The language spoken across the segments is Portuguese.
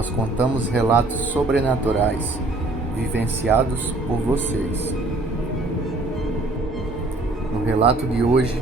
nós contamos relatos sobrenaturais vivenciados por vocês. No relato de hoje,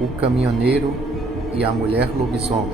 o caminhoneiro e a mulher lobisomem.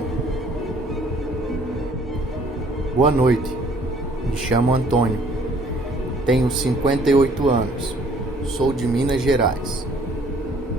Boa noite, me chamo Antônio, tenho 58 anos, sou de Minas Gerais.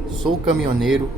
Sou caminhoneiro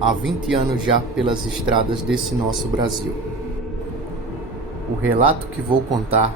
há 20 anos já pelas estradas desse nosso Brasil. O relato que vou contar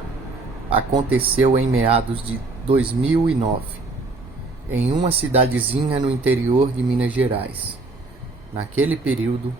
aconteceu em meados de 2009, em uma cidadezinha no interior de Minas Gerais. Naquele período,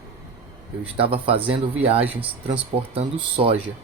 eu estava fazendo viagens transportando soja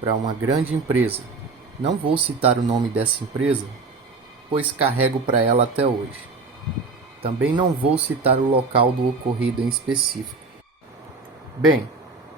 para uma grande empresa. Não vou citar o nome dessa empresa, pois carrego para ela até hoje. Também não vou citar o local do ocorrido em específico. Bem,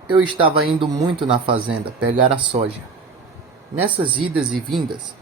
eu estava indo muito na fazenda pegar a soja. Nessas idas e vindas,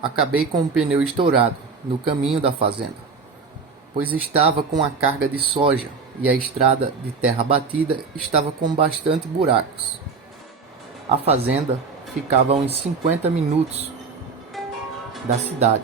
acabei com um pneu estourado no caminho da fazenda, pois estava com a carga de soja e a estrada de terra batida estava com bastante buracos. A fazenda ficava a uns 50 minutos da cidade.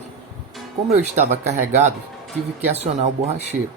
Como eu estava carregado, tive que acionar o borracheiro.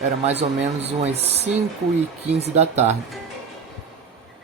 Era mais ou menos umas 5h15 da tarde.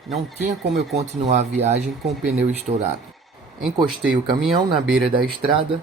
Não tinha como eu continuar a viagem com o pneu estourado. Encostei o caminhão na beira da estrada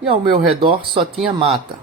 e ao meu redor só tinha mata.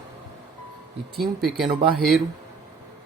E tinha um pequeno barreiro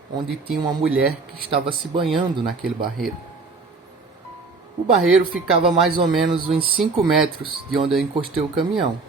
onde tinha uma mulher que estava se banhando naquele barreiro. O barreiro ficava mais ou menos uns 5 metros de onde eu encostei o caminhão.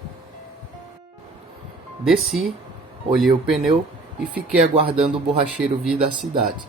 Desci, olhei o pneu e fiquei aguardando o borracheiro vir da cidade.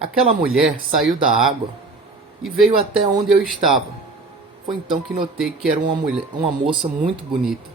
Aquela mulher saiu da água e veio até onde eu estava. Foi então que notei que era uma moça muito bonita.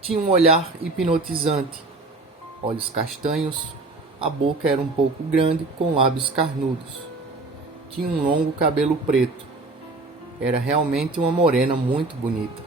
Tinha um olhar hipnotizante, olhos castanhos, a boca era um pouco grande com lábios carnudos. Tinha um longo cabelo preto. Era realmente uma morena muito bonita.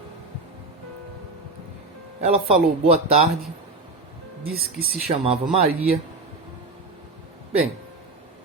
Ela falou boa tarde, disse que se chamava Maria. Bem,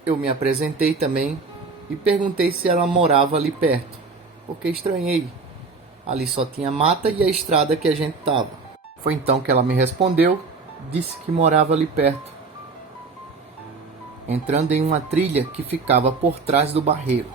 eu me apresentei também e perguntei se ela morava ali perto, porque estranhei. Ali só tinha mata e a estrada que a gente estava. Foi então que ela me respondeu, disse que morava ali perto, entrando em uma trilha que ficava por trás do barreiro,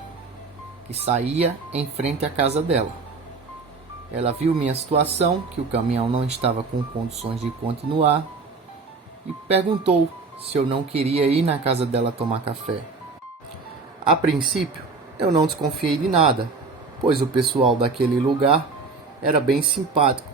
que saía em frente à casa dela. Ela viu minha situação, que o caminhão não estava com condições de continuar, e perguntou se eu não queria ir na casa dela tomar café. A princípio, eu não desconfiei de nada, pois o pessoal daquele lugar era bem simpático,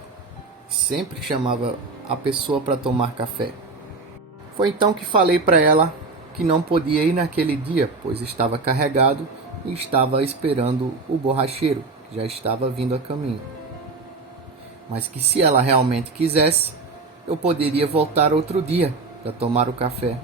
sempre chamava a pessoa para tomar café. Foi então que falei para ela que não podia ir naquele dia, pois estava carregado e estava esperando o borracheiro, que já estava vindo a caminho. Mas que se ela realmente quisesse, eu poderia voltar outro dia para tomar o café.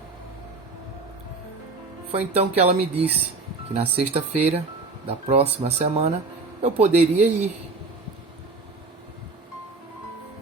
Foi então que ela me disse que na sexta-feira da próxima semana eu poderia ir.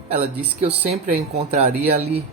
Ela disse que eu sempre a encontraria ali,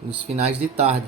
nos finais de tarde,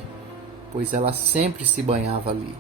pois ela sempre se banhava ali.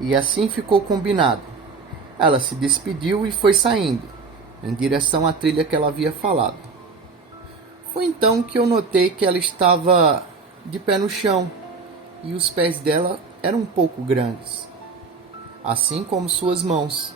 E assim ficou combinado. Ela se despediu e foi saindo, em direção à trilha que ela havia falado. Foi então que eu notei que ela estava de pé no chão, e os pés dela eram um pouco grandes, assim como suas mãos.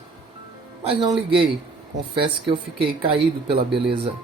Mas não liguei, confesso que eu fiquei caído pela beleza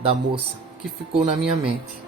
da moça, que ficou na minha mente.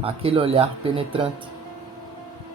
Aquele olhar penetrante.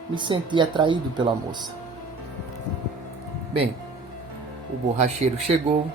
Me senti atraído pela moça. Bem, o borracheiro chegou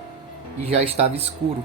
e já estava escuro.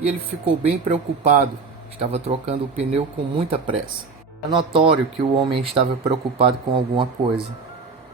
E ele ficou bem preocupado, estava trocando o pneu com muita pressa. É notório que o homem estava preocupado com alguma coisa.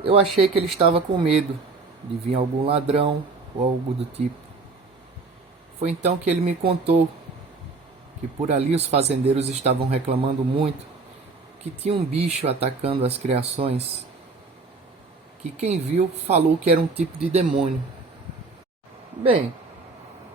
Eu achei que ele estava com medo de vir algum ladrão ou algo do tipo. Foi então que ele me contou que por ali os fazendeiros estavam reclamando muito que tinha um bicho atacando as criações, que quem viu falou que era um tipo de demônio. Bem,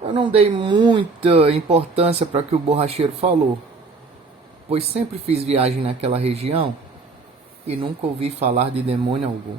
eu não dei muita importância para o que o borracheiro falou, pois sempre fiz viagem naquela região e nunca ouvi falar de demônio algum.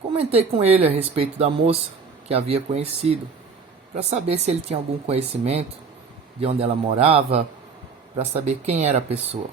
Comentei com ele a respeito da moça que havia conhecido, para saber se ele tinha algum conhecimento de onde ela morava, para saber quem era a pessoa.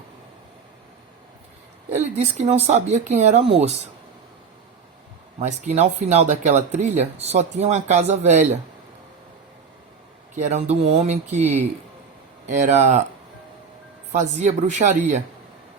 Ele disse que não sabia quem era a moça, mas que ao final daquela trilha só tinha uma casa velha, que era de um homem que fazia bruxaria,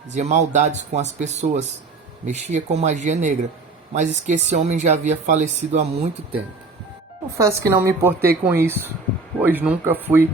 fazia maldades com as pessoas, mexia com magia negra, mas que esse homem já havia falecido há muito tempo. Confesso que não me importei com isso, pois nunca fui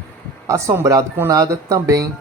assombrado com nada. Também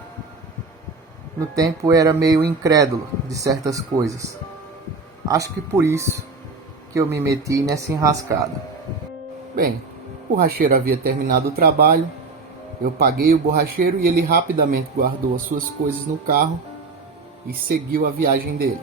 no tempo era meio incrédulo de certas coisas. Acho que por isso que eu me meti nessa enrascada. Bem, o borracheiro havia terminado o trabalho. Eu paguei o borracheiro e ele rapidamente guardou as suas coisas no carro e seguiu a viagem dele.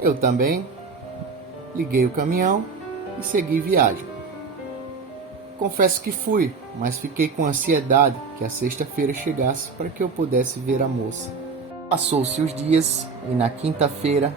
Eu também liguei o caminhão e segui viagem. Confesso que fui, mas fiquei com ansiedade que a sexta-feira chegasse para que eu pudesse ver a moça. Passou-se os dias e na quinta-feira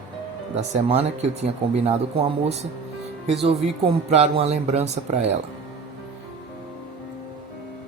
da semana que eu tinha combinado com a moça, resolvi comprar uma lembrança para ela.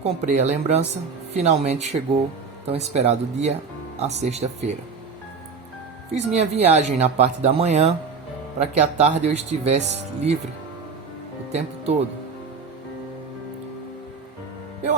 Comprei a lembrança, finalmente chegou tão esperado dia, a sexta-feira. Fiz minha viagem na parte da manhã para que à tarde eu estivesse livre o tempo todo. Eu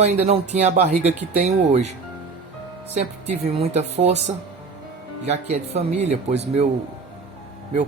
ainda não tinha a barriga que tenho hoje. Sempre tive muita força, já que é de família, pois meu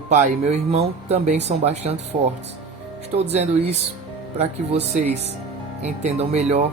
pai e meu irmão também são bastante fortes. Estou dizendo isso para que vocês entendam melhor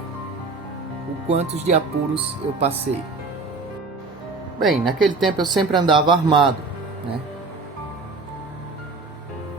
o quantos de apuros eu passei. Bem, naquele tempo eu sempre andava armado, né?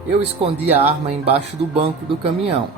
Eu escondi a arma embaixo do banco do caminhão.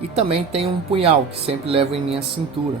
E também tenho um punhal que sempre levo em minha cintura.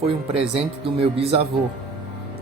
Foi um presente do meu bisavô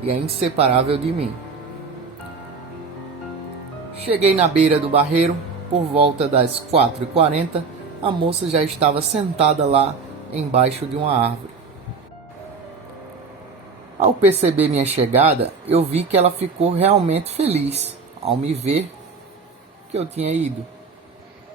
e é inseparável de mim. Cheguei na beira do barreiro, por volta das 4h40, a moça já estava sentada lá embaixo de uma árvore. Ao perceber minha chegada, eu vi que ela ficou realmente feliz ao me ver que eu tinha ido.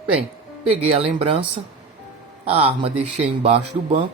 Bem, peguei a lembrança, a arma deixei embaixo do banco,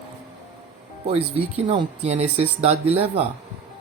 pois vi que não tinha necessidade de levar.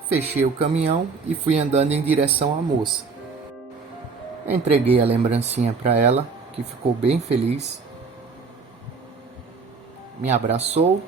Fechei o caminhão e fui andando em direção à moça. Entreguei a lembrancinha para ela, que ficou bem feliz. Me abraçou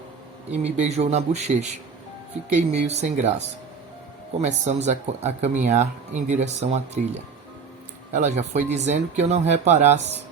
e me beijou na bochecha. Fiquei meio sem graça. Começamos a caminhar em direção à trilha. Ela já foi dizendo que eu não reparasse,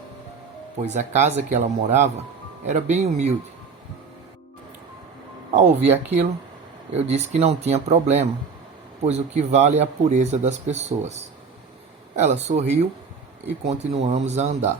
pois a casa que ela morava era bem humilde. Ao ouvir aquilo, eu disse que não tinha problema, pois o que vale é a pureza das pessoas. Ela sorriu e continuamos a andar.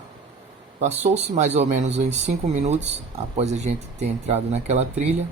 Passou-se mais ou menos uns 5 minutos após a gente ter entrado naquela trilha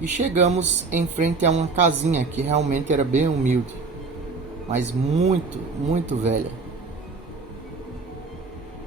e chegamos em frente a uma casinha que realmente era bem humilde, mas muito, muito velha.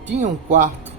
Tinha um quarto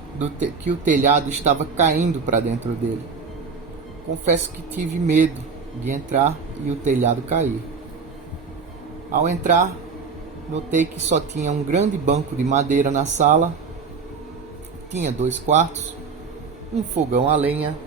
que o telhado estava caindo para dentro dele. Confesso que tive medo de entrar e o telhado cair. Ao entrar, notei que só tinha um grande banco de madeira na sala, tinha 2 quartos, um fogão a lenha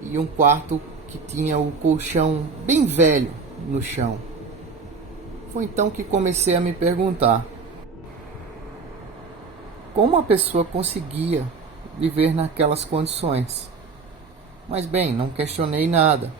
e um quarto que tinha o colchão bem velho no chão. Foi então que comecei a me perguntar como a pessoa conseguia viver naquelas condições. Mas bem, não questionei nada.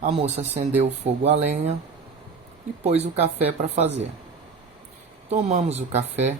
A moça acendeu o fogo a lenha e pôs o café para fazer. Tomamos o café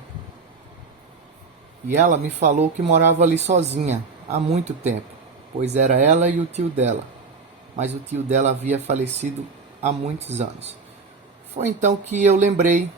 e ela me falou que morava ali sozinha há muito tempo, pois era ela e o tio dela, mas o tio dela havia falecido há muitos anos. Foi então que eu lembrei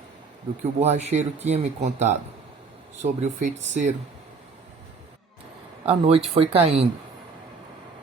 do que o borracheiro tinha me contado sobre o feiticeiro. A noite foi caindo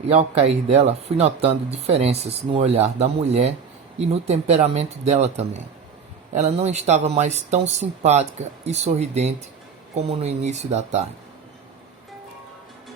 e ao cair dela fui notando diferenças no olhar da mulher e no temperamento dela também. Ela não estava mais tão simpática e sorridente como no início da tarde.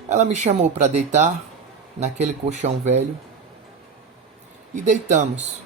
Ela me chamou para deitar naquele colchão velho e deitamos.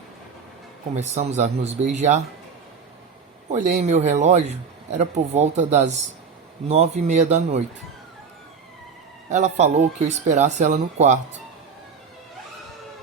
Começamos a nos beijar. Olhei em meu relógio, era por volta das 9:30 da noite. Ela falou que eu esperasse ela no quarto,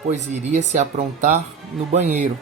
pois iria se aprontar no banheiro.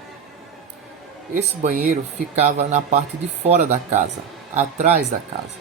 Esse banheiro ficava na parte de fora da casa, atrás da casa.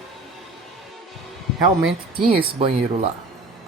Realmente tinha esse banheiro lá.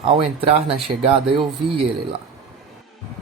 Ao entrar na chegada, eu vi ele lá.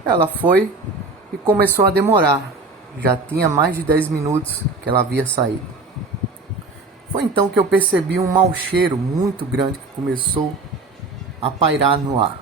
Ela foi e começou a demorar. Já tinha mais de 10 minutos que ela havia saído. Foi então que eu percebi um mau cheiro muito grande que começou a pairar no ar.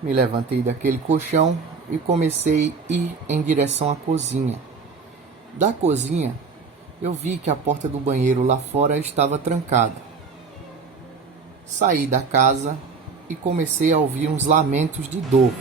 Me levantei daquele colchão e comecei a ir em direção à cozinha. Da cozinha, eu vi que a porta do banheiro lá fora estava trancada. Saí da casa e comecei a ouvir uns lamentos de dor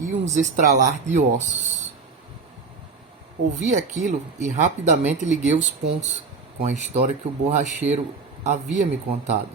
e uns estralar de ossos. Ouvi aquilo e rapidamente liguei os pontos com a história que o borracheiro havia me contado.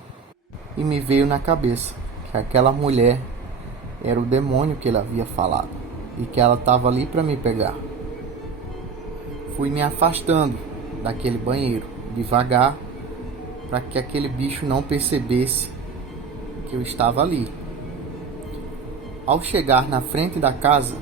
E me veio na cabeça que aquela mulher era o demônio que ele havia falado e que ela estava ali para me pegar. Fui me afastando daquele banheiro devagar para que aquele bicho não percebesse que eu estava ali. Ao chegar na frente da casa,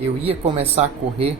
eu ia começar a correr,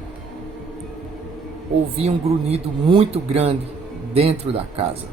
ouvi um grunhido muito grande dentro da casa.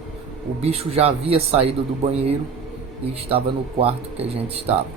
O bicho já havia saído do banheiro e estava no quarto que a gente estava.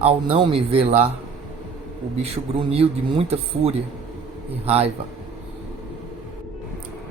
Ao não me ver lá, o bicho grunhiu de muita fúria e raiva.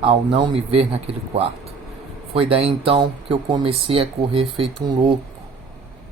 Ao não me ver naquele quarto. Foi daí então que eu comecei a correr feito um louco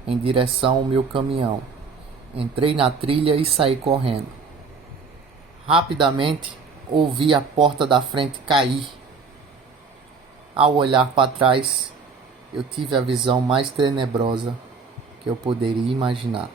em direção ao meu caminhão. Entrei na trilha e saí correndo. Rapidamente ouvi a porta da frente cair. Ao olhar para trás, eu tive a visão mais tenebrosa que eu poderia imaginar.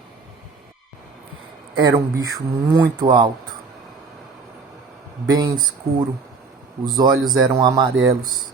Era um bicho muito alto, bem escuro, os olhos eram amarelos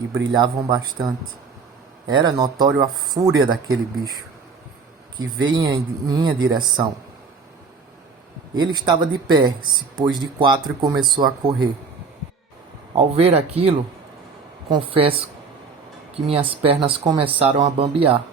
e brilhavam bastante. Era notório a fúria daquele bicho, que veio em minha direção. Ele estava de pé, se pôs de quatro e começou a correr. Ao ver aquilo, confesso que minhas pernas começaram a bambear.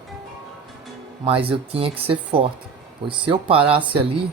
Mas eu tinha que ser forte, pois se eu parasse ali,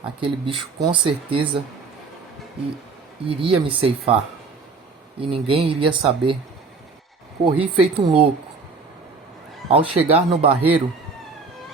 aquele bicho com certeza iria me ceifar. E ninguém iria saber. Corri feito um louco. Ao chegar no barreiro,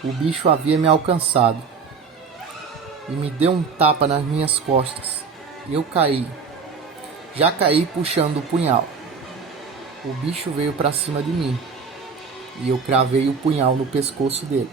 o bicho havia me alcançado e me deu um tapa nas minhas costas. Eu caí. Já caí puxando o punhal. O bicho veio para cima de mim e eu cravei o punhal no pescoço dele.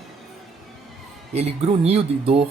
Ele grunhiu de dor,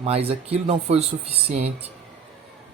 mas aquilo não foi o suficiente.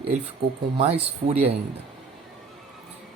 Ele ficou com mais fúria ainda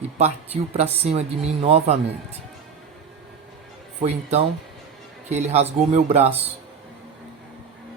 e partiu para cima de mim novamente. Foi então que ele rasgou meu braço.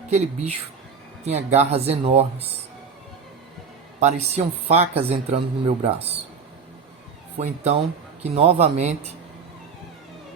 Aquele bicho tinha garras enormes. Pareciam facas entrando no meu braço. Foi então que novamente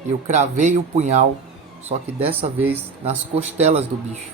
eu cravei o punhal, só que dessa vez nas costelas do bicho.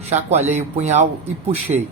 Chacoalhei o punhal e puxei.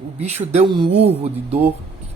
O bicho deu um urro de dor que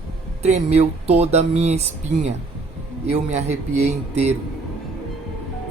tremeu toda a minha espinha. Eu me arrepiei inteiro.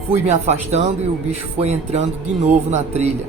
Fui me afastando e o bicho foi entrando de novo na trilha.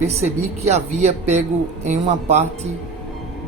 Percebi que havia pego em uma parte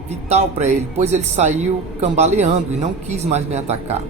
vital para ele, pois ele saiu cambaleando e não quis mais me atacar.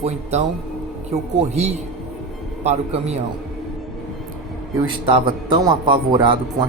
Foi então que eu corri para o caminhão. Eu estava tão apavorado com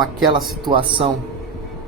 aquela situação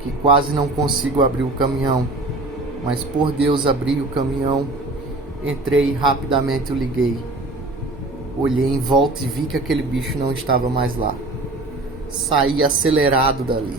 que quase não consigo abrir o caminhão. Mas por Deus abri o caminhão, entrei e rapidamente o liguei. Olhei em volta e vi que aquele bicho não estava mais lá. Saí acelerado dali.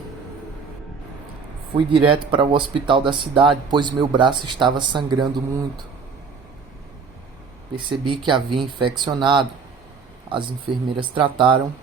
Fui direto para o hospital da cidade, pois meu braço estava sangrando muito. Percebi que havia infeccionado. As enfermeiras trataram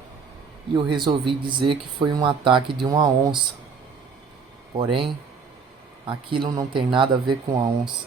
e eu resolvi dizer que foi um ataque de uma onça. Porém, aquilo não tem nada a ver com a onça.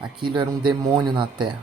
Aquilo era um demônio na terra.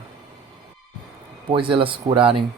Após elas curarem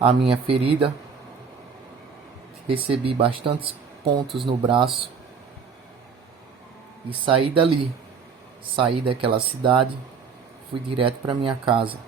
a minha ferida, recebi bastantes pontos no braço e saí dali, saí daquela cidade, fui direto para minha casa.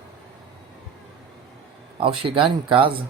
Ao chegar em casa,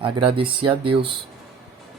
agradeci a Deus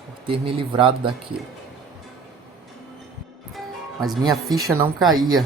por ter me livrado daquilo. Mas minha ficha não caía.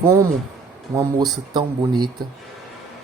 Como uma moça tão bonita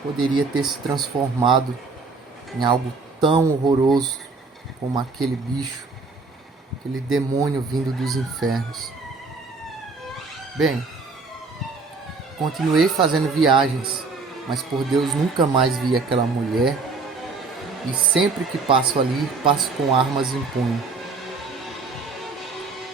poderia ter se transformado em algo tão horroroso como aquele bicho, aquele demônio vindo dos infernos? Bem, continuei fazendo viagens, mas por Deus nunca mais vi aquela mulher, e sempre que passo ali, passo com armas em punho.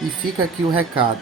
E fica aqui o recado: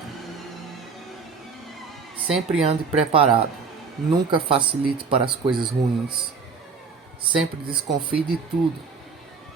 sempre ande preparado, nunca facilite para as coisas ruins. Sempre desconfie de tudo,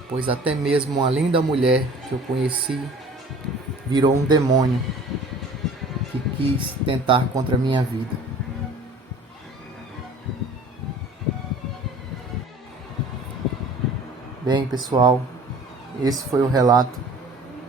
pois até mesmo uma linda mulher que eu conheci virou um demônio que quis tentar contra a minha vida. Bem, pessoal, esse foi o relato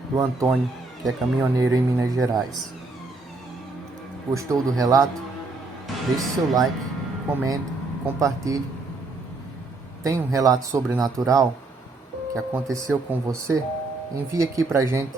do Antônio, que é caminhoneiro em Minas Gerais. Gostou do relato? Deixe seu like, comente, compartilhe. Tem um relato sobrenatural que aconteceu com você? Envie aqui pra gente,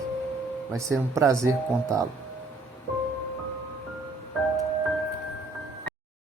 vai ser um prazer contá-lo.